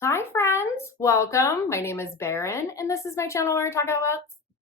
Hi friends, welcome. My name is Baron and this is my channel where I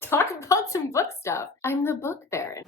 talk about some book stuff. I'm the Book Baron.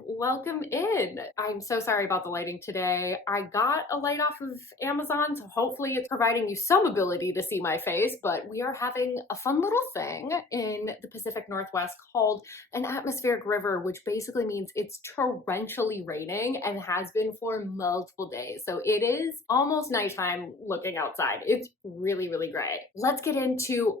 Welcome in. I'm so sorry about the lighting today. I got a light off of Amazon, so hopefully it's providing you some ability to see my face, but we are having a fun little thing in the Pacific Northwest called an atmospheric river, which basically means it's torrentially raining and has been for multiple days. So it is almost nighttime looking outside. It's really, really great. Let's get into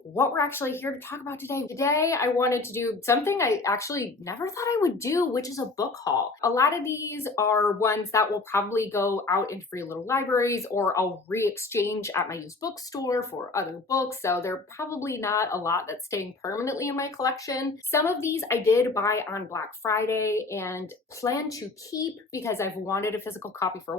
what we're actually here to talk about today. Today, I wanted to do something I actually never thought I would do, which is a book haul. A lot of these are ones that will probably go out into free little libraries or I'll re-exchange at my used bookstore for other books. So they're probably not a lot that's staying permanently in my collection. Some of these I did buy on Black Friday and plan to keep because I've wanted a physical copy for a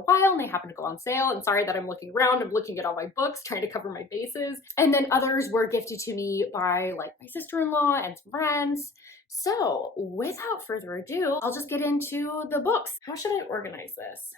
while and they happen to go on sale. And sorry that I'm looking around, I'm looking at all my books, trying to cover my bases. And then others were gifted to me by like my sister-in-law and some friends. So without further ado, I'll just get into the books. How should I organize this?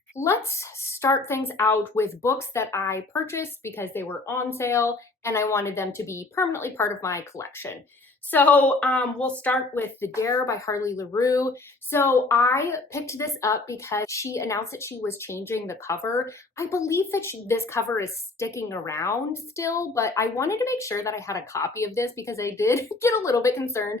Let's start things out with books that I purchased because they were on sale and I wanted them to be permanently part of my collection. So we'll start with The Dare by Harley LaRue. So I picked this up because she announced that she was changing the cover. I believe that this cover is sticking around still, but I wanted to make sure that I had a copy of this because I did get a little bit concerned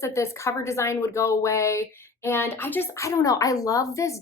that this cover design would go away. And I don't know, I love this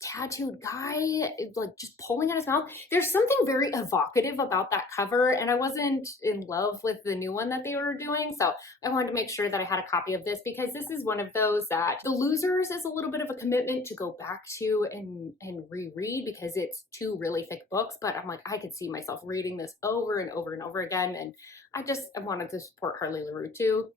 tattooed guy, like just pulling at his mouth. There's something very evocative about that cover, and I wasn't in love with the new one that they were doing, so I wanted to make sure that I had a copy of this because this is one of those that The Losers is a little bit of a commitment to go back to and reread because it's two really thick books, but I'm like, I could see myself reading this over and over and over again, and I wanted to support Harley LaRue too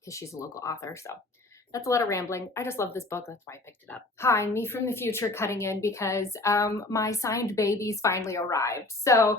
because she's a local author, so. That's a lot of rambling. I just love this book. That's why I picked it up. Hi, me from the future cutting in because my signed babies finally arrived. So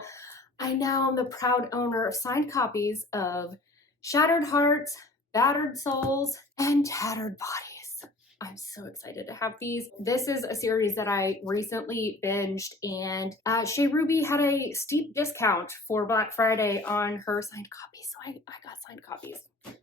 I now am the proud owner of signed copies of Shattered Hearts, Battered Souls, and Tattered Bodies. I'm so excited to have these. This is a series that I recently binged, and Shea Ruby had a steep discount for Black Friday on her signed copies, so I got signed copies.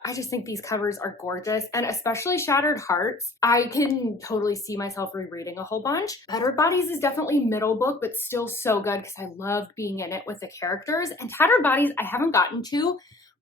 I just think these covers are gorgeous, and especially Shattered Hearts, I can totally see myself rereading a whole bunch. Battered Bodies is definitely middle book, but still so good because I loved being in it with the characters. And Tattered Bodies, I haven't gotten to,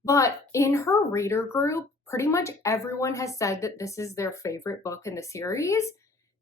but in her reader group, pretty much everyone has said that this is their favorite book in the series.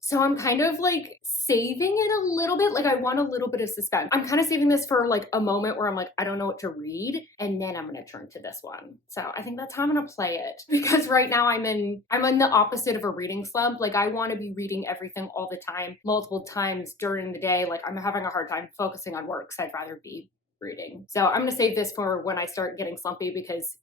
So I'm kind of like saving it a little bit. Like I want a little bit of suspense. I'm kind of saving this for like a moment where I'm like, I don't know what to read. And then I'm going to turn to this one. So I think that's how I'm going to play it because right now I'm in the opposite of a reading slump. Like I want to be reading everything all the time, multiple times during the day. Like I'm having a hard time focusing on work. So I'd rather be reading. So I'm gonna save this for when I start getting slumpy because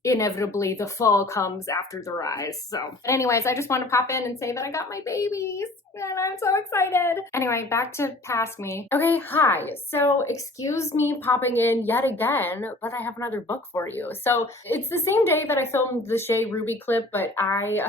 inevitably the fall comes after the rise. So but anyways, I just want to pop in and say that I got my babies and I'm so excited. Anyway, back to past me. Okay, hi. So excuse me popping in yet again, but I have another book for you. So it's the same day that I filmed the Shea Ruby clip, but I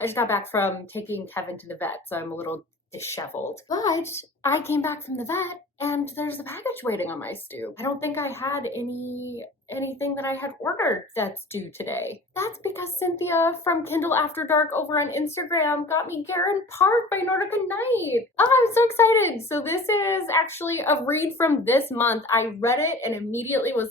just got back from taking Kevin to the vet, so I'm a little disheveled. But I came back from the vet and there's a package waiting on my stoop. I don't think I had anything that I had ordered that's due today. That's because Cynthia from Kindle After Dark over on Instagram got me Garen Park by Nordica Night. Oh, I'm so excited. So this is actually a read from this month. I read it and immediately was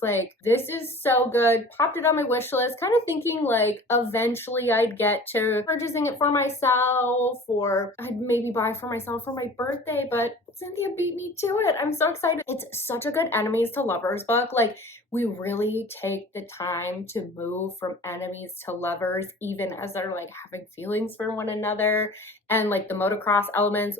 like, this is so good. Popped it on my wish list, kind of thinking like eventually I'd get to purchasing it for myself or I'd maybe buy for myself for my birthday, but Cynthia beat me to it. I'm so excited. It's such a good enemies to lovers book. Like we really take the time to move from enemies to lovers, even as they're like having feelings for one another. And like the motocross elements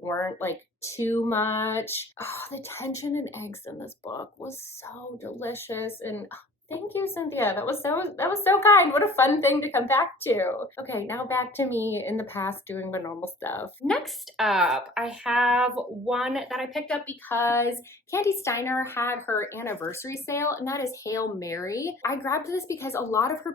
weren't like too much. Oh, the tension and eggs in this book was so delicious. And thank you, Cynthia. That was so kind. What a fun thing to come back to. Okay, now back to me in the past doing the normal stuff. Next up, I have one that I picked up because Candy Steiner had her anniversary sale, and that is Hail Mary. I grabbed this because a lot of her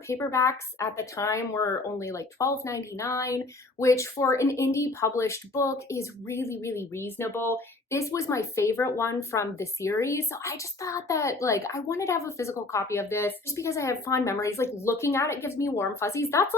paperbacks at the time were only like $12.99, which for an indie published book is really, really reasonable. This was my favorite one from the series. So I just thought that like I wanted to have a physical copy of this just because I have fond memories. Like looking at it gives me warm fuzzies. That's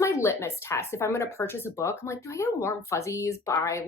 my litmus test. If I'm gonna purchase a book, I'm like, do I get warm fuzzies by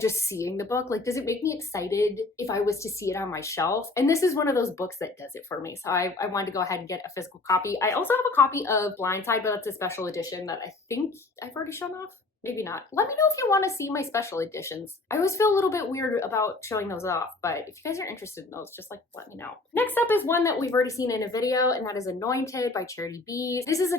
just seeing the book? Like, does it make me excited if I was to see it on my shelf? And this is one of those books that does it for me. So I wanted to go ahead and get a physical copy. I also have a copy of Blindside, but that's a special edition that I think I've already shown off. Maybe not. Let me know if you want to see my special editions. I always feel a little bit weird about showing those off, but if you guys are interested in those, just like let me know. Next up is one that we've already seen in a video, and that is Anointed by Charity Bees. This is a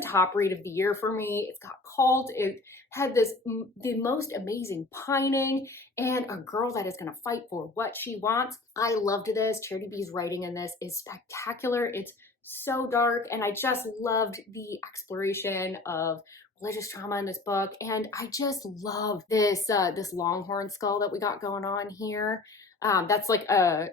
top read of the year for me. It's got cult. It had the most amazing pining and a girl that is going to fight for what she wants. I loved this. Charity Bees' writing in this is spectacular. It's so dark, and I just loved the exploration of religious trauma in this book, and I just love this this longhorn skull that we got going on here. That's like a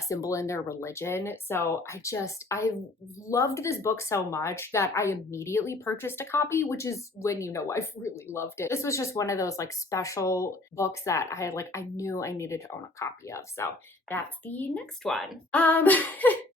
symbol in their religion. So I loved this book so much that I immediately purchased a copy, which is when you know I've really loved it. This was just one of those like special books that I knew I needed to own a copy of. So that's the next one.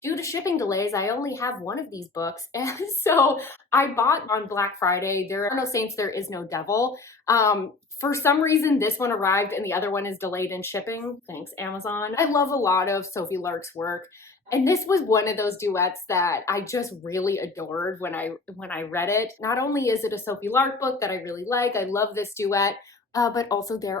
Due to shipping delays, I only have one of these books, and so I bought on Black Friday There Are No Saints, There Is No Devil. For some reason, this one arrived and the other one is delayed in shipping. Thanks, Amazon. I love a lot of Sophie Lark's work, and this was one of those duets that I just really adored when I read it. Not only is it a Sophie Lark book that I really like, I love this duet, but also there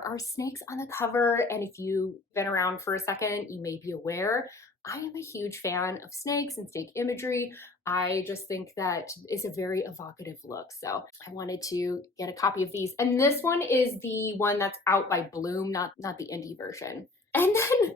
are snakes on the cover, and if you've been around for a second, you may be aware I am a huge fan of snakes and snake imagery. I just think that it's a very evocative look. So I wanted to get a copy of these. And this one is the one that's out by Bloom, not the indie version. And then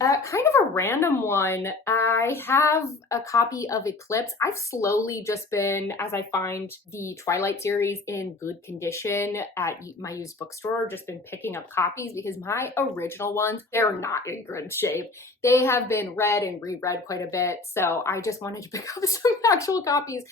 kind of a random one, I have a copy of Eclipse. I've slowly just been, as I find the Twilight series in good condition at my used bookstore, just been picking up copies because my original ones, they're not in good shape. They have been read and reread quite a bit. So I just wanted to pick up some actual copies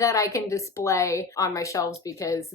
that I can display on my shelves because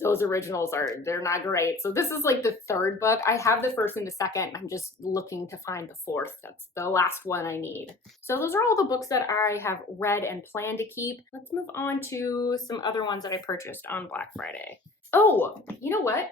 those originals they're not great. So this is like the third book. I have the first and the second. I'm just looking to find the fourth. That's the last one I need. So those are all the books that I have read and plan to keep. Let's move on to some other ones that I purchased on Black Friday. Oh, you know what?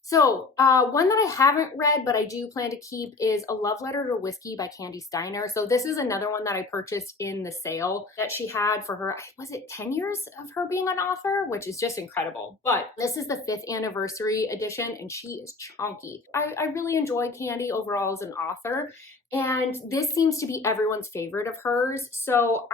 So one that I haven't read, but I do plan to keep is A Love Letter to Whiskey by Candy Steiner. So this is another one that I purchased in the sale that she had for her, was it 10 years of her being an author, which is just incredible. But this is the 5th anniversary edition, and she is chunky. I really enjoy Candy overall as an author. And this seems to be everyone's favorite of hers. So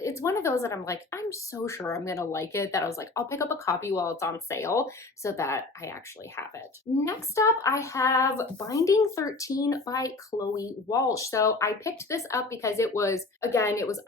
it's one of those that I'm like, I'm so sure I'm gonna like it that I was like, I'll pick up a copy while it's on sale so that I actually have it. Next up, I have Binding 13 by Chloe Walsh. So I picked this up because it was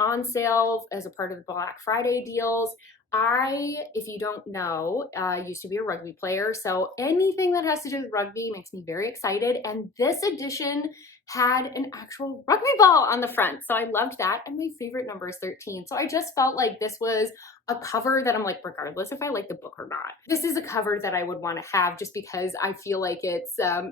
on sale as a part of the Black Friday deals. If you don't know, used to be a rugby player, so anything that has to do with rugby makes me very excited, and this edition had an actual rugby ball on the front, so I loved that, and my favorite number is 13, so I just felt like this was a cover that I'm like, regardless if I like the book or not, this is a cover that I would want to have just because I feel like it's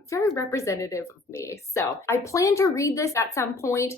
very representative of me. So I plan to read this at some point.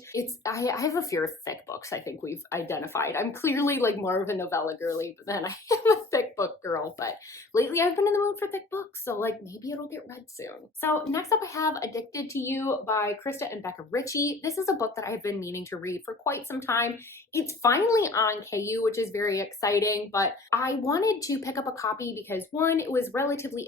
I have a fear of thick books, I think we've identified. I'm clearly like more of a novella girly than I am a thick book girl, but lately I've been in the mood for thick books, so like maybe it'll get read soon. So next up I have Addicted to You by Krista and Becca Ritchie. This is a book that I've been meaning to read for quite some time. It's finally on KU, which is very exciting, but I wanted to pick up a copy because one, it was relatively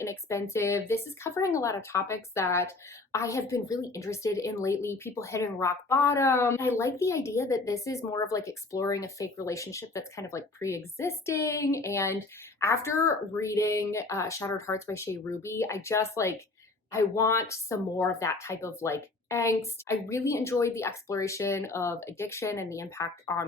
inexpensive. This is covering a lot of topics that I have been really interested in lately, people hitting rock bottom. I like the idea that this is more of like exploring a fake relationship that's kind of like pre-existing. And after reading Shattered Hearts by Shea Ruby, I want some more of that type of like angst. I really enjoyed the exploration of addiction and the impact on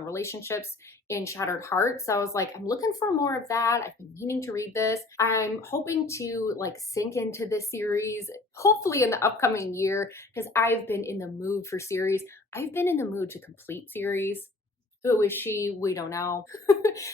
relationships in Shattered Heart. So I was like, I'm looking for more of that. I've been meaning to read this. I'm hoping to like sink into this series, hopefully in the upcoming year, because I've been in the mood for series. I've been in the mood to complete series. Who is she? We don't know.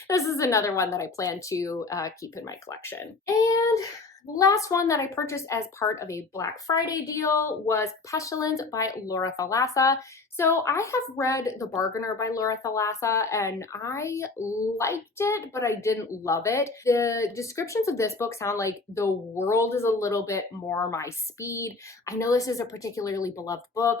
This is another one that I plan to keep in my collection. And The last one that I purchased as part of a Black Friday deal was Pestilence by Laura Thalassa. So I have read The Bargainer by Laura Thalassa and I liked it, but I didn't love it. The descriptions of this book sound like the world is a little bit more my speed. I know this is a particularly beloved book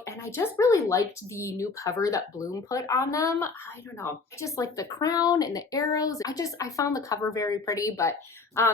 and I just really liked the new cover that Bloom put on them. I don't know. I just like the crown and the arrows. I found the cover very pretty, but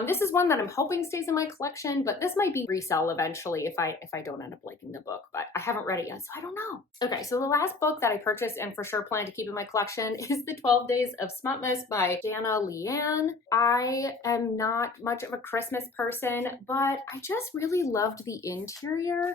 this is one that I'm hoping stays in my collection, but this might be resell eventually if I don't end up liking the book, but I haven't read it yet, so I don't know. Okay, so the last book that I purchased and for sure plan to keep in my collection is The 12 Days of Smutmas by Dana Leanne. I am not much of a Christmas person, but I just really loved the interior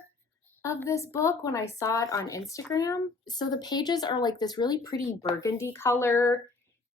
of this book when I saw it on Instagram. So the pages are like this really pretty burgundy color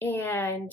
and,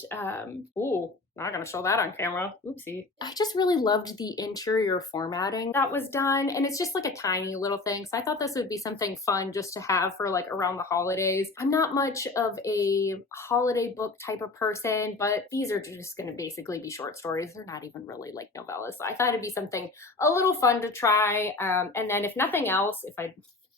ooh, not gonna show that on camera. Oopsie. I just really loved the interior formatting that was done. And it's just like a tiny little thing. So I thought this would be something fun just to have for like around the holidays. I'm not much of a holiday book type of person, but these are just gonna basically be short stories. They're not even really like novellas. So I thought it'd be something a little fun to try. And then if nothing else,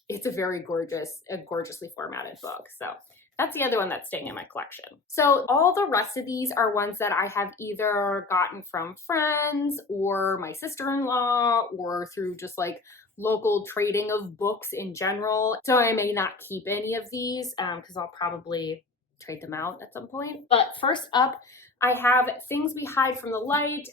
it's a very gorgeously formatted book. So that's the other one that's staying in my collection. So all the rest of these are ones that I have either gotten from friends or my sister-in-law or through just like local trading of books in general. So I may not keep any of these because I'll probably trade them out at some point. But first up, I have Things We Hide from the Light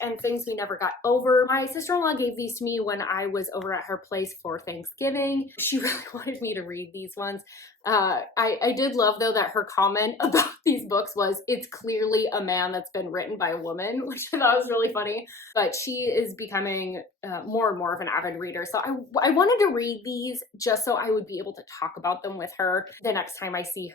and Things We Never Got Over. My sister-in-law gave these to me when I was over at her place for Thanksgiving. She really wanted me to read these ones. I did love, though, that her comment about these books was, it's clearly a man that's been written by a woman, which I thought was really funny. But she is becoming more and more of an avid reader. So I wanted to read these just so I would be able to talk about them with her the next time I see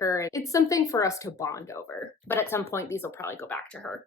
her. It's something for us to bond over. But at some point, these will probably go back to her.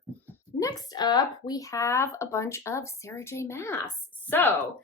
Next up, we have a bunch of Sarah J. Maas. So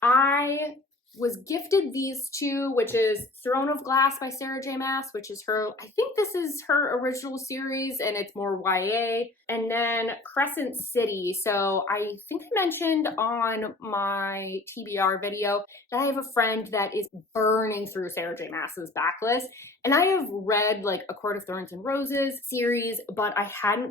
I was gifted these two, which is Throne of Glass by Sarah J. Maas, which is I think this is her original series and it's more YA. And then Crescent City. So I think I mentioned on my TBR video that I have a friend that is burning through Sarah J. Maas's backlist. And I have read like A Court of Thorns and Roses series, but I hadn't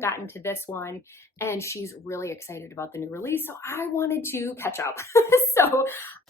gotten to this one. And she's really excited about the new release, so I wanted to catch up. So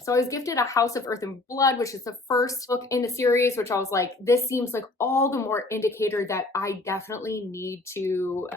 I was gifted A House of Earth and Blood, which is the first book in the series, which I was like, this seems like all the more indicator that I definitely need to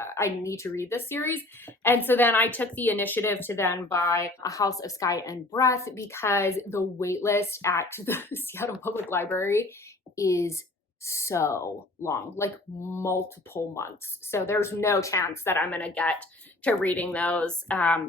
read this series. And so then I took the initiative to then buy A House of Sky and Breath because the wait list at the Seattle Public Library is so long, like multiple months. So there's no chance that I'm gonna get to reading those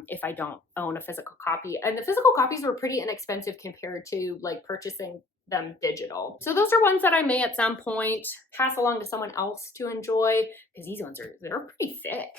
if I don't own a physical copy. And the physical copies were pretty inexpensive compared to like purchasing them digital. So those are ones that I may at some point pass along to someone else to enjoy because these ones they're pretty thick.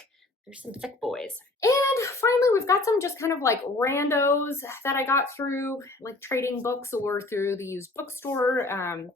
There's some thick boys. And finally, we've got some just kind of like randos that I got through like trading books or through the used bookstore,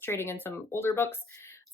trading in some older books.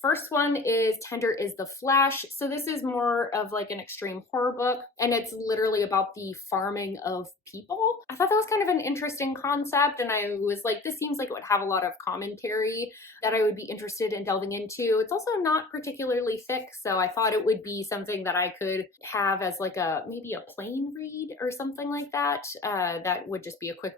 First one is Tender is the Flesh. So this is more of like an extreme horror book, and it's literally about the farming of people. I thought that was kind of an interesting concept, and I was like, this seems like it would have a lot of commentary that I would be interested in delving into. It's also not particularly thick, so I thought it would be something that I could have as like maybe a plain read or something like that. That would just be a quick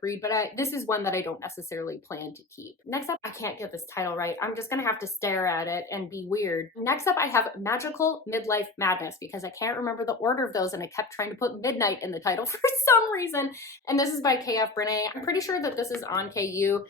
read, but this is one that I don't necessarily plan to keep. Next up, I can't get this title right. I'm just gonna have to stare at it and be weird. Next up, I have Magical Midlife Madness because I can't remember the order of those and I kept trying to put midnight in the title for some reason. And this is by K.F. Brené. I'm pretty sure that this is on KU.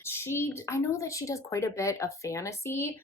I know that she does quite a bit of fantasy.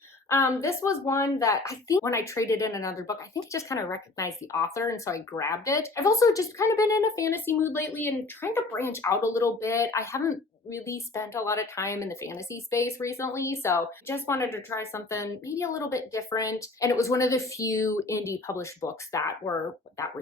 This was one that I think when I traded in another book, I think I just kind of recognized the author and so I grabbed it. I've also just kind of been in a fantasy mood lately and trying to branch out a little bit. I haven't really spent a lot of time in the fantasy space recently, so just wanted to try something maybe a little bit different. And it was one of the few indie published books that were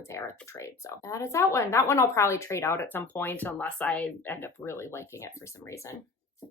there at the trade. So that is that one. That one I'll probably trade out at some point unless I end up really liking it for some reason.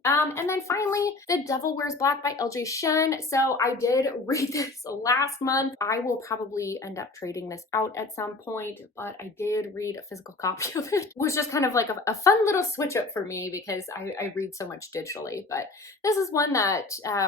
And then finally, The Devil Wears Black by LJ Shen. So I did read this last month. I will probably end up trading this out at some point, but I did read a physical copy of it. It was just kind of like a fun little switch up for me because I read so much digitally. But this is one that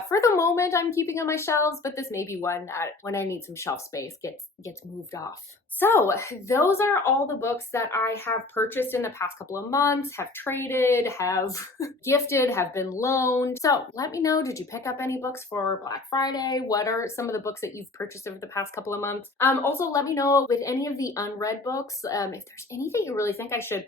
for the moment I'm keeping on my shelves, but this may be one that when I need some shelf space gets moved off. So those are all the books that I have purchased in the past couple of months, have traded, have gifted, have been loaned. So let me know, did you pick up any books for Black Friday? What are some of the books that you've purchased over the past couple of months? Also, let me know with any of the unread books, if there's anything you really think I should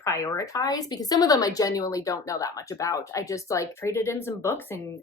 prioritize, because some of them I genuinely don't know that much about. I just like traded in some books and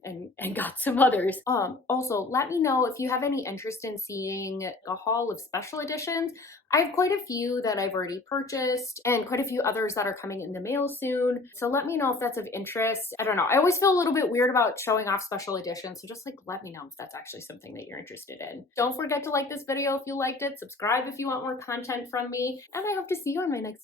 got some others. Also, let me know if you have any interest in seeing a haul of special editions. I have quite a few that I've already purchased and quite a few others that are coming in the mail soon. So let me know if that's of interest. I don't know. I always feel a little bit weird about showing off special editions. So just like let me know if that's actually something that you're interested in. Don't forget to like this video if you liked it. Subscribe if you want more content from me. And I hope to see you on my next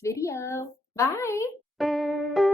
video. Bye.